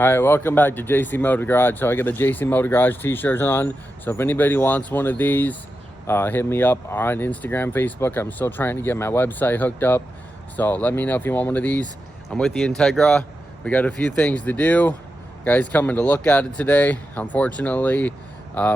All right, welcome back to JC Motor Garage. So I got the JC Motor Garage t-shirts on. So if anybody wants one of these, hit me up on Instagram, Facebook. I'm still trying to get my website hooked up. So let me know if you want one of these. I'm with the Integra. We got a few things to do. Guys coming to look at it today. Unfortunately,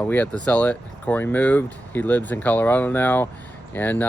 we had to sell it. Corey moved. He lives in Colorado now. And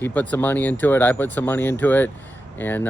he put some money into it. I put some money into it. And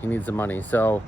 he needs the money. So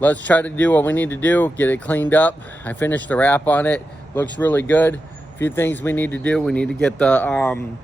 let's try to do what we need to do, get it cleaned up. I finished the wrap on it. Looks really good. A few things we need to do. We need to get the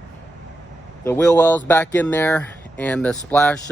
wheel wells back in there and the splash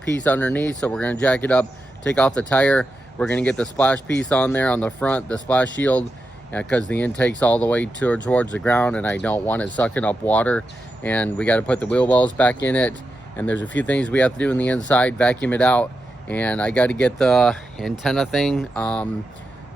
piece underneath. So we're gonna jack it up, take off the tire. We're gonna get the splash piece on there on the front, the splash shield, because the intake's all the way towards the ground and I don't want it sucking up water. And we gotta put the wheel wells back in it. And there's a few things we have to do on the inside, vacuum it out. And I got to get the antenna thing, the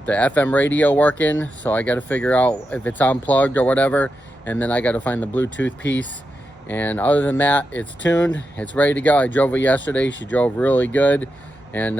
FM radio working. So I got to figure out if it's unplugged or whatever. And then I got to find the Bluetooth piece. And other than that, it's tuned. It's ready to go. I drove it yesterday. She drove really good. And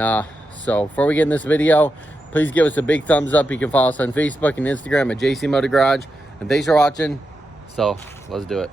so before we get in this video, please give us a big thumbs up. You can follow us on Facebook and Instagram at JC Motor Garage. And thanks for watching. So let's do it.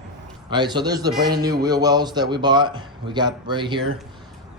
All right, so there's the brand new wheel wells that we bought. We got right here.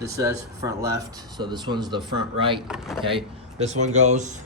This says front left, so this one's the front right, okay? This one goes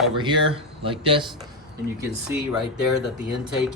over here like this, and you can see right there that the intake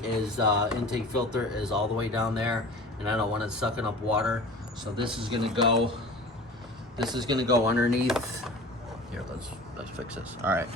filter is all the way down there, and I don't want it sucking up water. So this is gonna go underneath. Here, let's fix this. All right,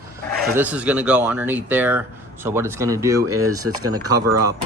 so this is gonna go underneath there. So what it's gonna do is it's gonna cover up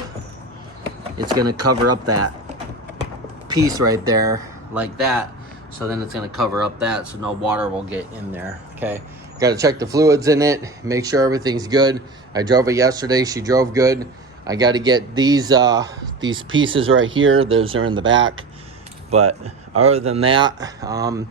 that piece right there like that. So then it's gonna cover up that so no water will get in there, okay? Gotta check the fluids in it, make sure everything's good. I drove it yesterday, she drove good. I gotta get these pieces right here, those are in the back. But other than that, some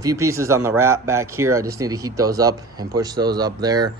few pieces on the wrap back here, I just need to heat those up and push those up there.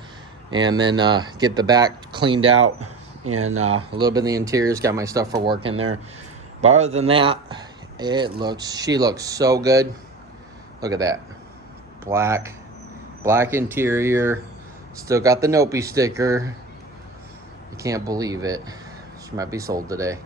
And then get the back cleaned out and a little bit of the interiors, got my stuff for work in there. But other than that, she looks so good. Look at that. Black interior. Still got the Nopi sticker. I can't believe it. She might be sold today.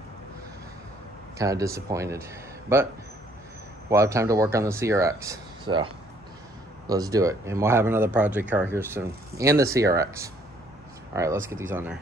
Kind of disappointed. But we'll have time to work on the CRX. So let's do it. And we'll have another project car here soon. And the CRX. All right, let's get these on there.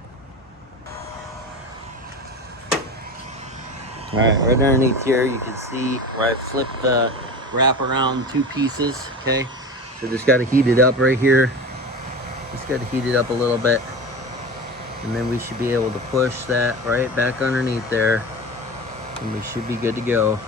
All right, right underneath here, you can see where I flipped the wrap around two pieces, okay? So just gotta heat it up right here. Just gotta heat it up a little bit. And then we should be able to push that right back underneath there. And we should be good to go.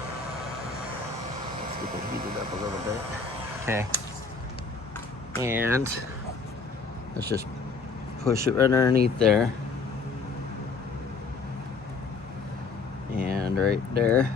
Let's get it heated up a little bit. Okay. And let's just push it right underneath there. And right there.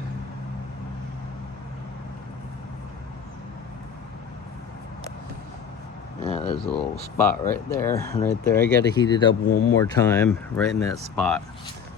Yeah, there's a little spot right there. Right there. I got to heat it up one more time right in that spot.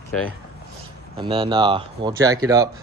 Okay. And then we'll jack it up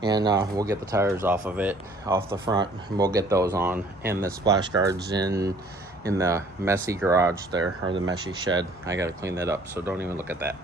and we'll get the tires off of it, off the front, and we'll get those on. And the splash guards in the messy garage there, or the messy shed. I got to clean that up, so don't even look at that.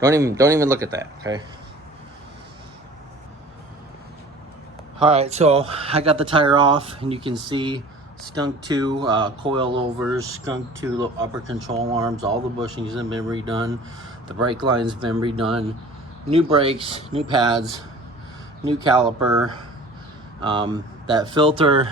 Don't even look at that, okay? All right, so I got the tire off, and you can see skunk 2 coilovers, skunk 2 upper control arms, all the bushings have been redone, the brake line's been redone, new brakes, new pads, new caliper. That filter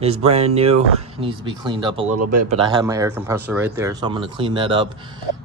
is brand new, it needs to be cleaned up a little bit, but I have my air compressor right there, so I'm gonna clean that up.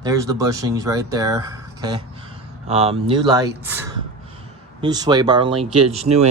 There's the bushings right there, okay? New lights, new sway bar linkage, new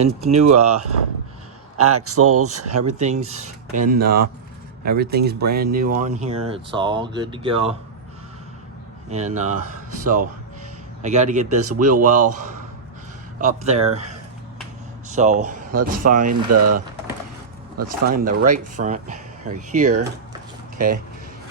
axles. Everything's brand new on here. It's all good to go. And so I got to get this wheel well up there. So let's find the right front right here, okay?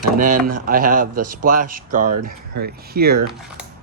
And then I have the splash guard right here.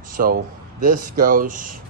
So this goes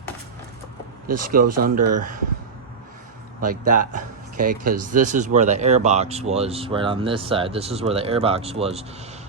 under like that, okay, because this is where the air box was, right on this side. This is where the air box was.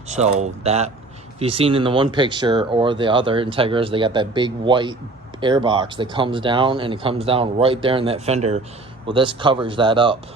So that, if you've seen in the one picture or the other Integras, they got that big white air box that comes down, and it comes down right there in that fender. Well, this covers that up,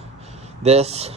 this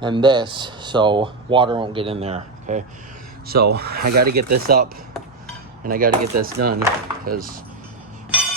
and this, so water won't get in there, okay? So I got to get this up, and I got to get this done, because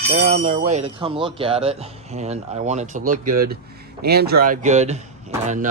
they're on their way to come look at it, and I want it to look good and drive good and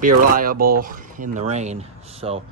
be reliable in the rain. So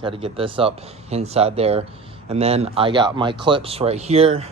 got to get this up inside there, and then I got my clips right here,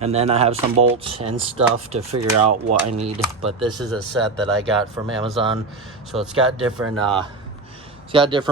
and then I have some bolts and stuff to figure out what I need. But this is a set that I got from Amazon, so it's got different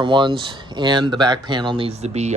ones, and the back panel needs to be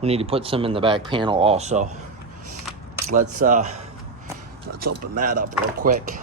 we need to put some in the back panel also. Let's open that up real quick.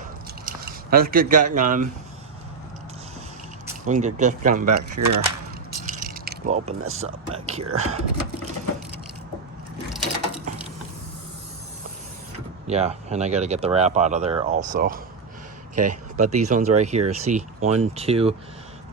Let's get that done. We can get this done back here. We'll open this up back here. Yeah, and I got to get the wrap out of there also. Okay, but these ones right here, see, 1, 2,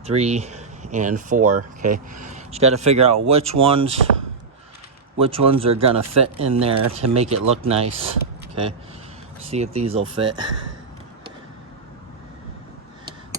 3, and 4. Okay, just got to figure out which ones are gonna fit in there to make it look nice. Okay, see if these will fit.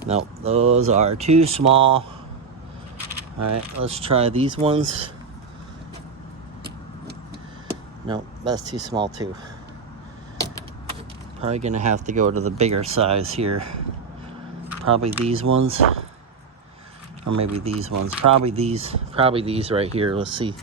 Nope, those are too small. All right, let's try these ones. Nope, that's too small too. Probably gonna have to go to the bigger size here. Probably these ones, or maybe these ones. Probably these right here. Let's see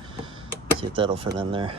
if that'll fit in there.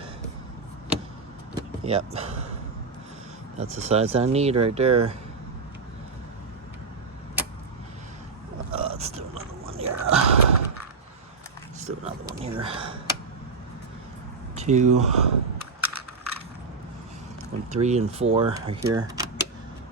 Yep, that's the size I need right there. Let's do another one here. Let's do another one here. 2, 3, and 4 right here.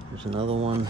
There's another one,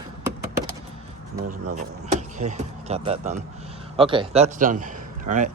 and there's another one. Okay, got that done. Okay, that's done. All right,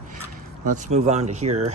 let's move on to here,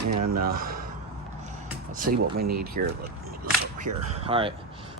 and let's see what we need here. Let me just up here. All right,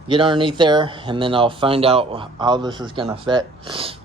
get underneath there, and then I'll find out how this is gonna fit,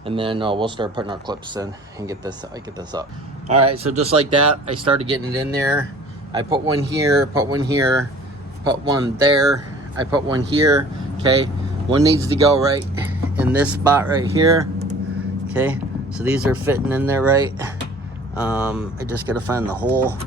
and then we'll start putting our clips in and get this up. All right, so just like that, I started getting it in there. I put one here, put one here, put one there, I put one here. Okay, one needs to go right in this spot right here. Okay, so these are fitting in there right. I just gotta find the hole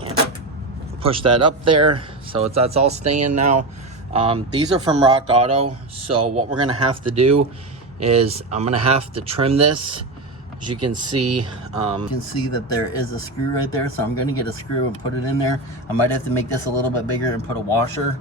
and push that up there, so that's all staying now. These are from Rock Auto, so what we're gonna have to do is I'm gonna have to trim this. As you can see that there is a screw right there, so I'm gonna get a screw and put it in there. I might have to make this a little bit bigger and put a washer,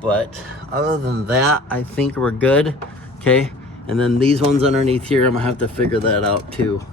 but other than that, I think we're good. Okay, and then these ones underneath here, I'm gonna have to figure that out too.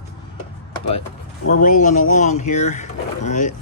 But we're rolling along here. All right,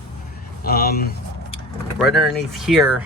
right underneath here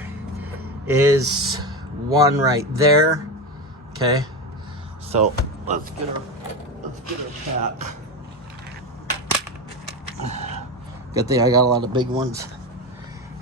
is one right there. Okay, so let's get our cap. Good thing I got a lot of big ones.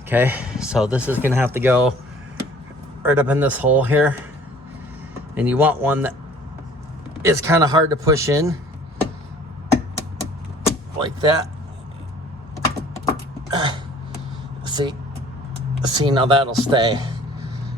Okay, so this is gonna have to go right up in this hole here, and you want one that is kind of hard to push in, like that. See, now that'll stay.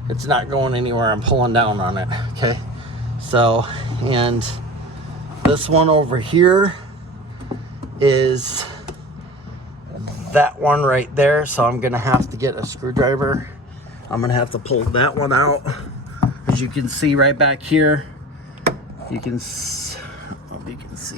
It's not going anywhere. I'm pulling down on it. Okay, so, and this one over here is that one right there, so I'm gonna have to get a screwdriver. I'm gonna have to pull that one out. As you can see right back here, you can see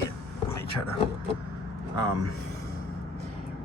it. Let me try to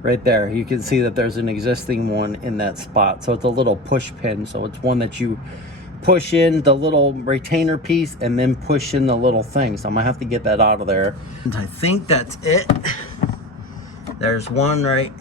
right there, you can see that there's an existing one in that spot. So it's a little push pin, so it's one that you push in the little retainer piece and then push in the little thing. So I'm gonna have to get that out of there. And I think that's it. There's one right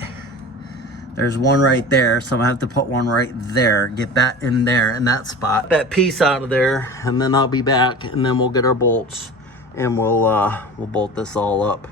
there, so I'm gonna have to put one right there, get that in there in that spot, that piece out of there, and then I'll be back, and then we'll get our bolts, and we'll bolt this all up,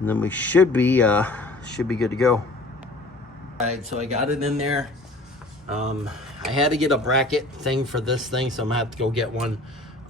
and then we should be good to go. All right, so I got it in there. I had to get a bracket thing for this thing, so I'm gonna have to go get one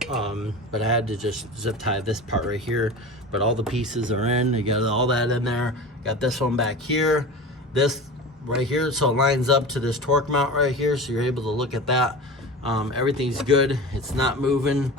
but I had to just zip tie this part right here. But all the pieces are in. You got all that in there. Got this one back here. This right here, so it lines up to this torque mount right here, so you're able to look at that. Everything's good. It's not moving.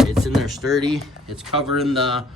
It's in there sturdy. It's covering the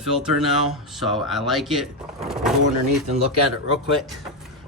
filter now, so I like it. Go underneath and look at it real quick.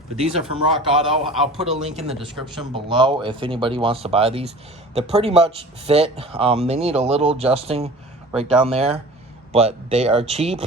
But these are from Rock Auto. I'll put a link in the description below if anybody wants to buy these. They pretty much fit. They need a little adjusting right down there, but they are cheap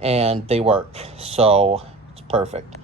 and they work, so it's perfect.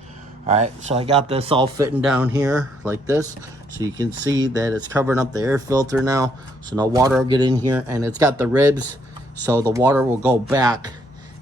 All right, so I got this all fitting down here like this, so you can see that it's covering up the air filter now, so no water will get in here, and it's got the ribs, so the water will go back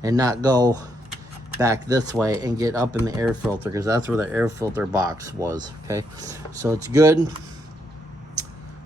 and not go back this way and get up in the air filter, because that's where the air filter box was. Okay, so it's good.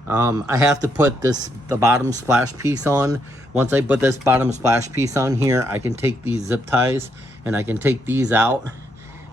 I have to put the bottom splash piece on. Once I put this bottom splash piece on here, I can take these zip ties and I can take these out,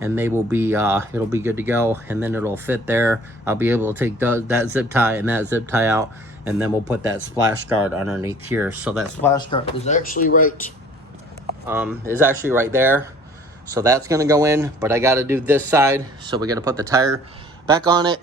and they will be it'll be good to go, and then it'll fit there. I'll be able to take that zip tie and that zip tie out, and then we'll put that splash guard underneath here. So that splash guard is actually right there. So that's gonna go in, but I gotta do this side. So we gotta put the tire back on it,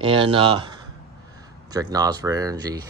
and drink NOS for energy,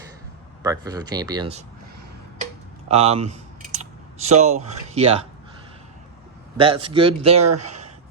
breakfast with champions. So yeah, that's good there.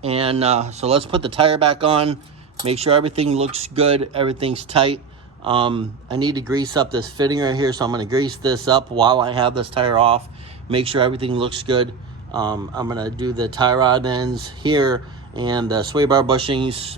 And so let's put the tire back on, make sure everything looks good, everything's tight. I need to grease up this fitting right here, so I'm going to grease this up while I have this tire off, make sure everything looks good. I'm going to do the tie rod ends here and the sway bar bushings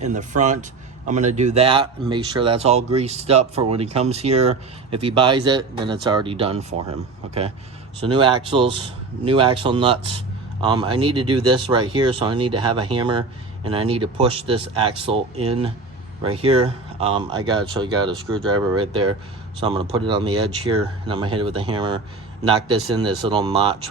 in the front. I'm going to do that and make sure that's all greased up for when he comes here. If he buys it, then it's already done for him. Okay, so new axles, new axle nuts. I need to do this right here, so I need to have a hammer and I need to push this axle in right here. I got a screwdriver right there, so I'm going to put it on the edge here, and I'm going to hit it with a hammer, knock this in this little notch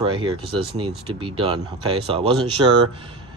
right here, because this needs to be done. Okay, so I wasn't sure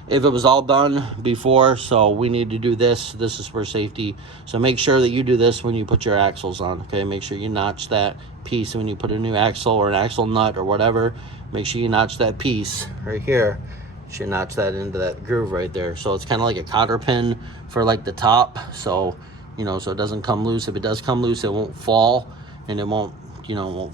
if it was all done before, so we need to do this. This is for safety, so make sure that you do this when you put your axles on. Okay, make sure you notch that piece when you put a new axle or an axle nut or whatever. Make sure you notch that piece right here. You should notch that into that groove right there, so it's kind of like a cotter pin for like the top, so you know, so it doesn't come loose. If it does come loose, it won't fall, and it won't, you know, won't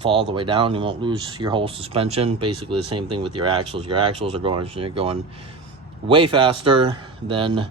fall all the way down. You won't lose your whole suspension. Basically the same thing with your axles. Your axles are going way faster than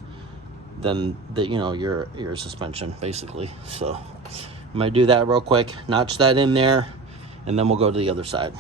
the, you know, your suspension basically. So I'm gonna do that real quick, notch that in there, and then we'll go to the other side.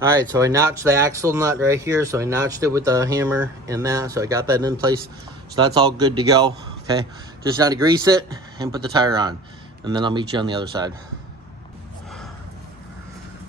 All right, so I notched the axle nut right here, so I notched it with the hammer and that, so I got that in place, so that's all good to go. Okay, just got to grease it and put the tire on, and then I'll meet you on the other side.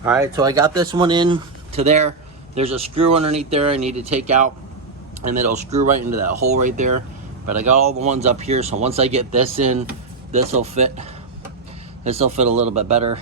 All right, so I got this one in to there. There's a screw underneath there I need to take out, and it'll screw right into that hole right there, but I got all the ones up here, so once I get this in, this will fit a little bit better.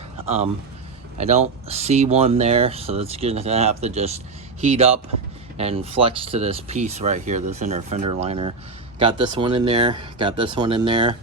I don't see one there, so that's gonna have to just heat up and flex to this piece right here, this inner fender liner. Got this one in there, got this one in there.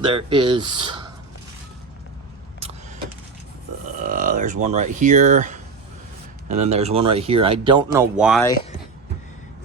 There's one right here, and then there's one right here. I don't know why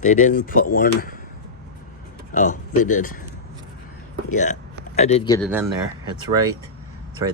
they didn't put one. Oh, they did. Yeah, I did get it in there. It's right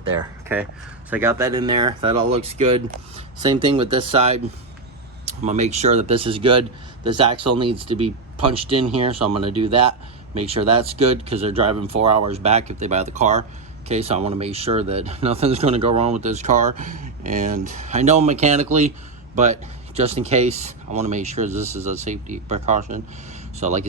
there. Okay, so I got that in there. That all looks good. Same thing with this side. I'm gonna make sure that this is good. This axle needs to be punched in here, so I'm gonna do that. Make sure that's good, because they're driving 4 hours back if they buy the car. Okay, so I want to make sure that nothing's going to go wrong with this car, and I know mechanically, but just in case, I want to make sure this is a safety precaution. So like I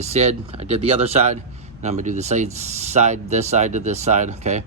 said, I did the other side, and I'm gonna do the same side, this side to this side. Okay,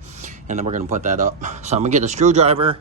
and then we're gonna put that up. So I'm gonna get a screwdriver,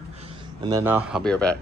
and then I'll be right back.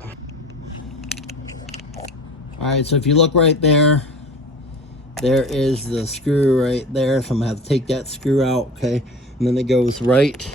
All right, so if you look right there, there is the screw right there, so I'm gonna have to take that screw out. Okay, and then it goes right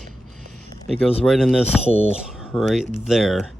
in this hole right there,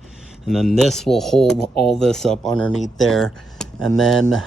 and then this will hold all this up underneath there, and then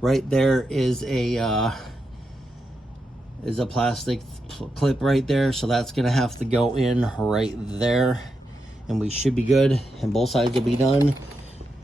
right there is a is a plastic clip right there, so that's gonna have to go in right there, and we should be good, and both sides will be done,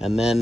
and then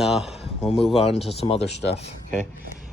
we'll move on to some other stuff. Okay,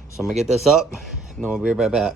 so I'm gonna get this up, and then we'll be right back.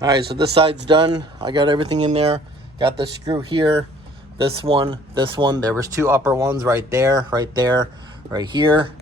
All right, so this side's done. I got everything in there. Got the screw here, this one. There was two upper ones right there, right here.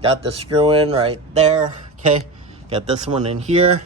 Got the screw in right there. Okay, got this one in here.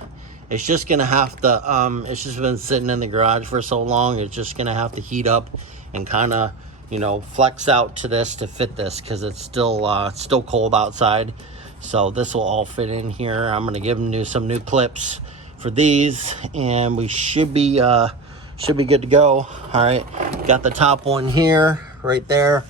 It's just gonna have to, it's just been sitting in the garage for so long, it's just gonna have to heat up and kind of, you know, flex out to this to fit this, because it's still cold outside. So this will all fit in here. I'm gonna give them some new clips for these, and we should be good to go. All right, got the top one here, right there,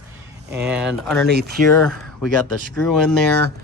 and underneath here we got the screw in there,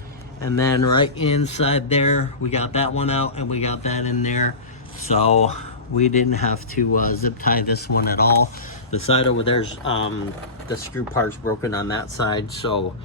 and then right inside there we got that one out, and we got that in there, so we didn't have to zip tie this one at all. The side over there's the screw part's broken on that side, so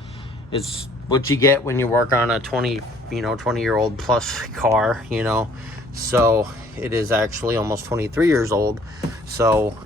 it's what you get when you work on a 20-year-old plus car, you know. So it is actually almost 23 years old, so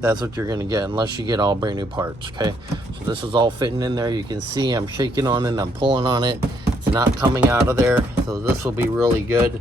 that's what you're gonna get, unless you get all brand new parts. Okay, so this is all fitting in there. You can see I'm shaking on it, I'm pulling on it, it's not coming out of there, so this will be really good,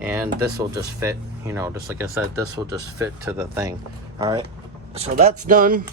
and this will just fit, you know, just like I said, this will just fit to the thing. All right, so that's done.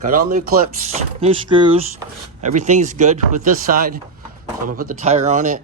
Got all new clips, new screws, everything's good with this side. So I'm gonna put the tire on it,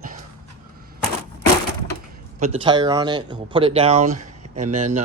we'll put it down, and then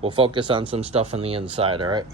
we'll focus on some stuff on the inside. All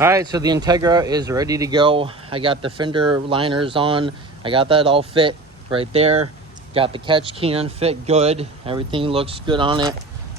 right, so the Integra is ready to go. I got the fender liners on, I got that all fit right there, got the catch can fit good, everything looks good on it.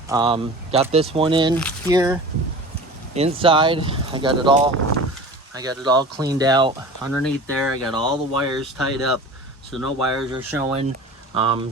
Got this one in here inside, I got it all cleaned out. Underneath there I got all the wires tied up, so no wires are showing.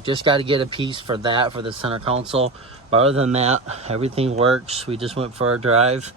Just got to get a piece for that, for the center console, but other than that everything works. We just went for a drive,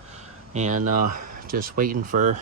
and just waiting for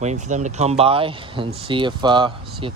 them to come by and see if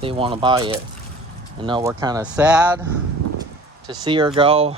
they want to buy it. I know we're kind of sad to see her go.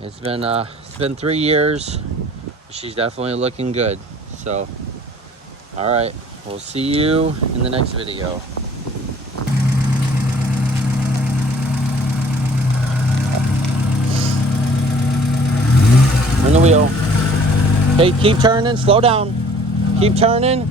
It's been 3 years. She's definitely looking good. So all right, we'll see you in the next video. On the wheel. Okay, keep turning, slow down. Keep turning.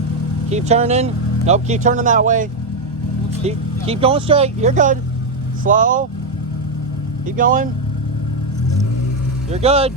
Nope, keep turning that way. Keep going straight, you're good. Slow. Keep going. You're good.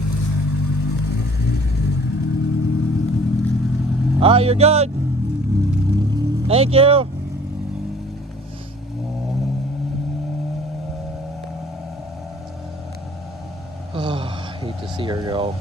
All right, you're good. Thank you. Oh, I hate to see her go.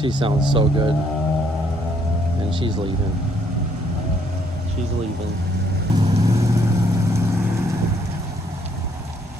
She sounds so good. And she's leaving.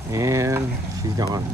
And she's gone.